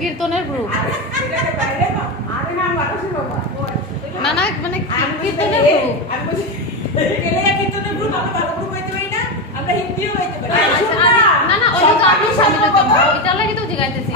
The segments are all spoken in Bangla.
কীর্তনের গ্রুপ না না মানে কীর্তনের গ্রুপ না না ওই তো আমি সামনে তো ওইটা লাগি তো জিগাইতেছি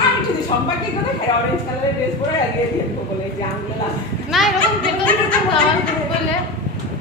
না এরকম কীর্তন গ্রুপ আমার গ্রুপ বলে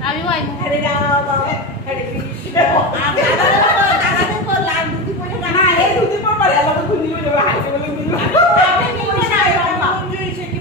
আমিও আইবো হরে রাম হরে কৃষ্ণ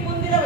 মন্দিরা